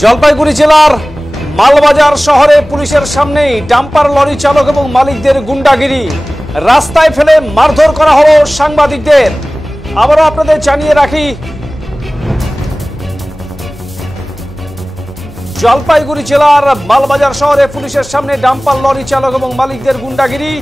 জলপাইগুড়ি জেলার মালবাজার শহরে পুলিশের সামনেই ডাম্পার লরি চালক এবং মালিকদের গুন্ডাগিরি, রাস্তায় ফেলে মারধর করা হলো সাংবাদিকদের। আবারও আপনাদের জানিয়ে রাখি, জলপাইগুড়ি জেলার মালবাজার শহরে পুলিশের সামনে ডাম্পার লরি চালক এবং মালিকদের গুন্ডাগিরি,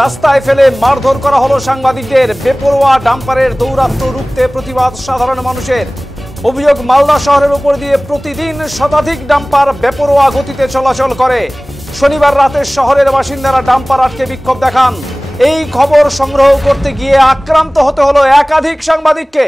রাস্তায় ফেলে মারধর করা হলো সাংবাদিকদের। বেপরোয়া ডাম্পারের দৌরাত্ম্য রুখতে প্রতিবাদ সাধারণ মানুষের। অভিযোগ, মালদা শহরের উপর দিয়ে প্রতিদিন শতাধিক ডাম্পার বেপরোয়া গতিতে চলাচল করে। শনিবার রাতে শহরের বাসিন্দারা ডাম্পার আটকে বিক্ষোভ দেখান। এই খবর সংগ্রহ করতে গিয়ে আক্রান্ত হতে হলো একাধিক সাংবাদিককে।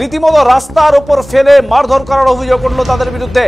রীতিমতো রাস্তার উপর ফেলে মারধর করার অভিযোগ উঠল তাদের বিরুদ্ধে।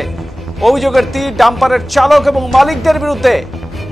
অভিযোগের তীর ডাম্পারের চালক এবং মালিকদের বিরুদ্ধে।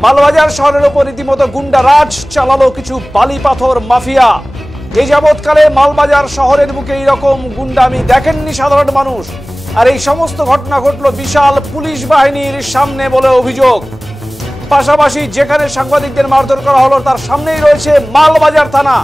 মালবাজার শহরের উপর রীতিমতো গুন্ডারাজ চালালো কিছু বালি পাথর মাফিয়া। এই যাবৎকালে মালবাজার শহরের বুকে এইরকম গুন্ডামি দেখেননি সাধারণ মানুষ। আর এই সমস্ত ঘটনা ঘটল বিশাল পুলিশ বাহিনীর সামনে বলে অভিযোগ। পাশাপাশি যেখানে সাংবাদিকদের মারধর করা হলো তার সামনেই রয়েছে মালবাজার থানা।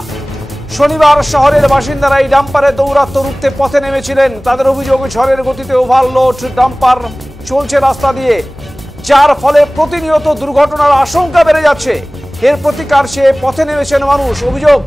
শনিবার শহরের বাসিন্দারা এই ডাম্পারের দৌরাত্ম্য রুখতে পথে নেমেছিলেন। তাদের অভিযোগ, ঝড়ের গতিতে ওভারলোড ডাম্পার চলছে রাস্তা দিয়ে, যার ফলে প্রতিনিয়ত দুর্ঘটনার আশঙ্কা বেড়ে যাচ্ছে। এর প্রতিকার সে পথে নেমেছেন মানুষ। অভিযোগ,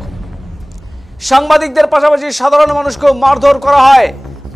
সাংবাদিকদের পাশাপাশি সাধারণ মানুষকেও মারধর করা হয়।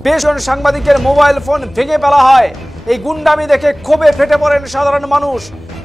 বেশ সাংবাদিকের মোবাইল ফোন ভেঙে ফেলা হয়। এই গুন্ডামি দেখে ক্ষোভে ফেটে পড়েন সাধারণ মানুষ।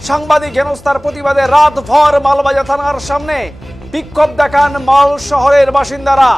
সাংবাদিক হেনস্থার প্রতিবাদে রাতভর মালবাজার থানার সামনে বিক্ষোভ দেখান মাল শহরের বাসিন্দারা।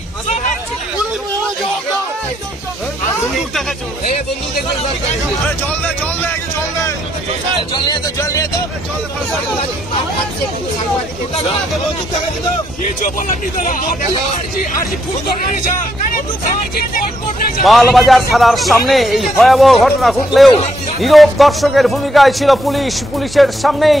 মালবাজার থানার সামনে এই ভয়াবহ ঘটনা ঘটলেও নীরব দর্শকের ভূমিকায় ছিল পুলিশ। পুলিশের সামনেই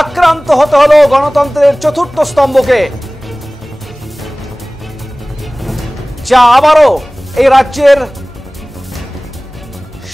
আক্রান্ত হতে হলো গণতন্ত্রের চতুর্থ স্তম্ভকে, যা আবারও এই রাজ্যের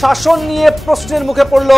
শাসন নিয়ে প্রশ্নের মুখে পড়ল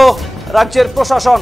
রাজ্যের প্রশাসন।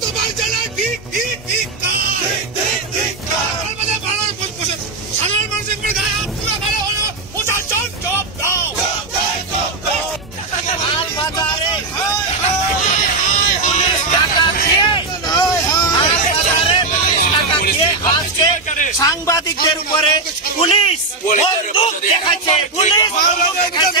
সাংবাদিকদের উপরে পুলিশ বন্দুক দেখাচ্ছে, পুলিশ বন্দুক দেখাচ্ছে,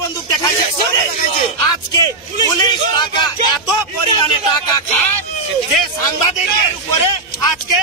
বন্দুক দেখাচ্ছে। আজকে পুলিশ টাকা এত পরিমাণে টাকা খায় যে সাংবাদিকের উপরে আজকে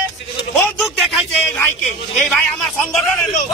বন্দুক দেখাইছে এই ভাইকে। এই ভাই আমার সংগঠনের লোক,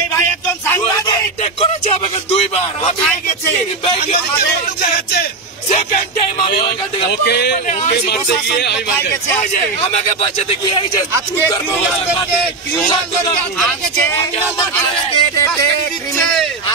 এই ভাই একজন সাংবাদিক করেছে আমাকে 2 বার কোথায় গেছে সেকেন্ড টাইম আমি ওখান থেকে ওকে মারতে গিয়ে আমাকে বাঁচাতে গিয়ে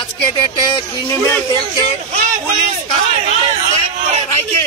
আজকে ডেটে ক্রিমিনালদেরকে পুলিশ ভাইকে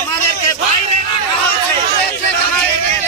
আমাদেরকে বাইরে রাখা হয়েছে,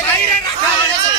বাইরে রাখা হয়েছে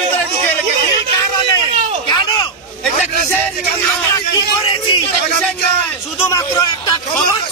ভিতরে ঢুকে রেখেছে। কি করেছি শুধুমাত্র একটা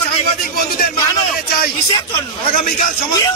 সাংবাদিক বন্ধুদের মানতে চাই। কিসের জন্য? আগামীকাল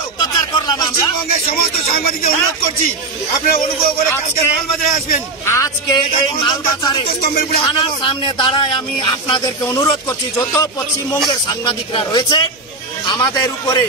অত্যাচার করলাম পশ্চিমবঙ্গের সমস্ত সাংবাদিকদের অনুরোধ করছি আপনারা অনুগ্রহ করে আজকে মালবাজারে আসবেন। আজকে এই মালবাজারে থানার সামনে দাঁড়ায় আমি আপনাদেরকে অনুরোধ করছি, যত পশ্চিমবঙ্গের সাংবাদিকরা রয়েছে আমাদের উপরে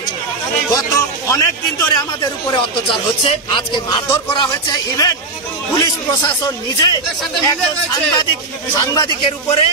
গত অনেকদিন ধরে আমাদের উপরে অত্যাচার হচ্ছে, আজকে মারধর করা হয়েছে। ইভেন পুলিশ প্রশাসন নিজে সাংবাদিকের উপরে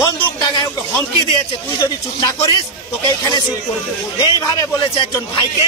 বন্দুক টাঙায় হুমকি দিয়েছে, তুই যদি চুপ না করিস তোকে এখানে শুট করবে, এইভাবে বলেছে একজন ভাইকে।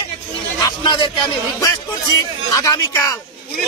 আপনাদেরকে আমি রিকোয়েস্ট করছি আগামীকাল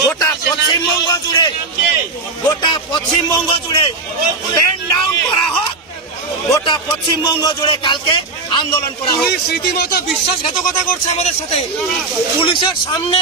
গোটা পশ্চিমবঙ্গ জুড়ে ব্যান ডাউন করা হোক, গোটা পশ্চিমবঙ্গ জুড়ে কালকে আন্দোলন করা হোক। পুলিশ রীতিমতো বিশ্বাসঘাতকতা করছে আমাদের সাথে, পুলিশের সামনে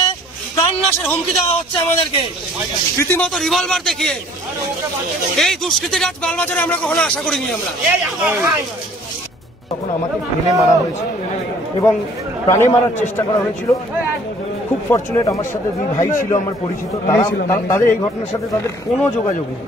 প্রাণনাশের হুমকি দেওয়া হচ্ছে আমাদেরকে রীতিমতো রিভলভার দেখিয়ে। এই দুষ্কৃতিটা মালবাজারে আমরা কখনো আশা করিনি। আমরা তখন আমাকে ফেলে মারা হয়েছে এবং প্রাণে মারার চেষ্টা করা হয়েছিল। খুব ফরচুনেট, আমার সাথে 2 ভাই ছিল আমার পরিচিত, তাদের এই ঘটনার সাথে তাদের কোনো যোগাযোগ নেই,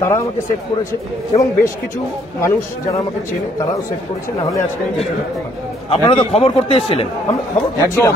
তারা আমাকে সেভ করেছে এবং বেশ কিছু মানুষ যারা আমাকে চেনে তারাও সেভ করেছে, না হলে আজকে আমি বেঁচে থাকতে পারতাম। আপনারা তো খবর করতে এসেছিলেন? আমরা খবর করছিলাম।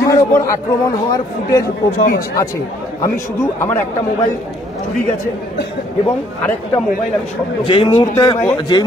আমার ওপর আক্রমণ হওয়ার ফুটেজ আছে। আমি শুধু আমার একটা মোবাইল চুরি গেছে এবং আরেকটা মোবাইল আমি যেই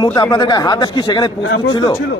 মুহূর্তে আপনাদের গায়ে হাত আসছে সেখানে প্রস্তুত ছিল,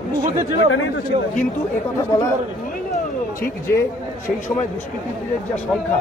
কিন্তু একথা বলা ঠিক যে সেই সময় দুষ্কৃতীদের যা সংখ্যা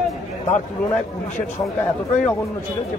তার তুলনায় পুলিশের সংখ্যা এতটাই নগণ্য ছিল যে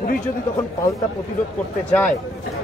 পুলিশ যদি তখন পাল্টা প্রতিরোধ করতে যায়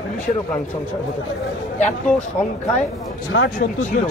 পুলিশেরও প্রাণ সংশয় হতে পারে। এত সংখ্যায় 60-70 ছিল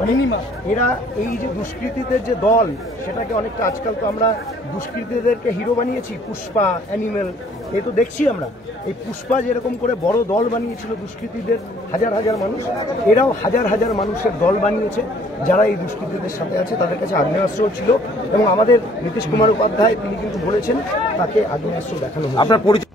মিনিমাম। এরা এই যে দুষ্কৃতীদের যে দল সেটাকে অনেকটা, আজকাল তো আমরা দুষ্কৃতীদেরকে হিরো বানিয়েছি, পুষ্পা, অ্যানিমেল, এ তো দেখছি আমরা। এই পুষ্পা যেরকম করে বড় দল বানিয়েছিল দুষ্কৃতীদের, হাজার হাজার মানুষ, এরাও হাজার হাজার মানুষের দল বানিয়েছে যারা এই দুষ্কৃতীদের সাথে আছে। তাদের কাছে আগ্নেয়াস্ত্র ছিল এবং আমাদের নীতিশ কুমার উপাধ্যায় তিনি কিন্তু বলেছেন তাকে আগ্নেয়াস্ত্র দেখানো হয়েছে। আপনার পরিচয়?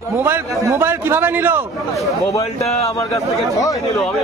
মোবাইল কিভাবে নিল? মোবাইলটা আমার কাছ থেকে নিল। আমি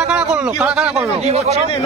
কারা করলো?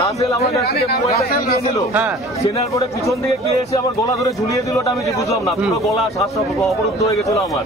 রাসেল আমার কাছ থেকে মোবাইলটা নিয়ে নিল। হ্যাঁ, চেনার পরে পিছন দিকে কে এসে আমার গলা ধরে ঝুলিয়ে দিল, ওটা আমি বুঝলাম না। পুরো গলা শ্বাস অবরুদ্ধ হয়ে গেছিল আমার।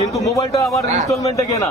কিন্তু মোবাইলটা আমার ইনস্টলমেন্টে কেনা,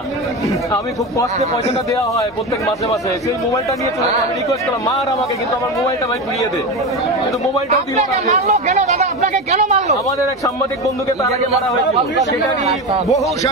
আমি খুব কষ্টে পয়সাটা দেওয়া হয় প্রত্যেক মাসে মাসে। সেই মোবাইলটা নিয়ে চলে আমি রিকোয়েস্ট করলাম, মার আমাকে, কিন্তু আমার মোবাইলটা ভাই ফিরিয়ে দে। কিন্তু মোবাইলটাও দিল না। আমাদের এক সাংবাদিক বন্ধুকে তার আগে মারা হয়েছিল,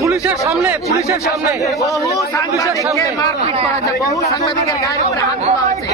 পুলিশের সামনে মারপিট করা যায়, বহু সাংবাদিকের গায়ের উপরে হাত তোলা হয়েছে।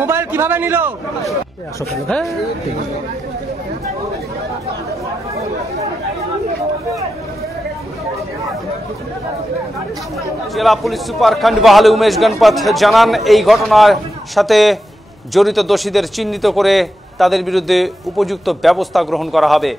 মোবাইল কিভাবে নিল? জেলা পুলিশ সুপার খন্ডবাহালি উমেশ গণপত জানান, এই ঘটনার সাথে জড়িত দোষীদের চিহ্নিত করে তাদের বিরুদ্ধে উপযুক্ত ব্যবস্থা গ্রহণ করা হবে।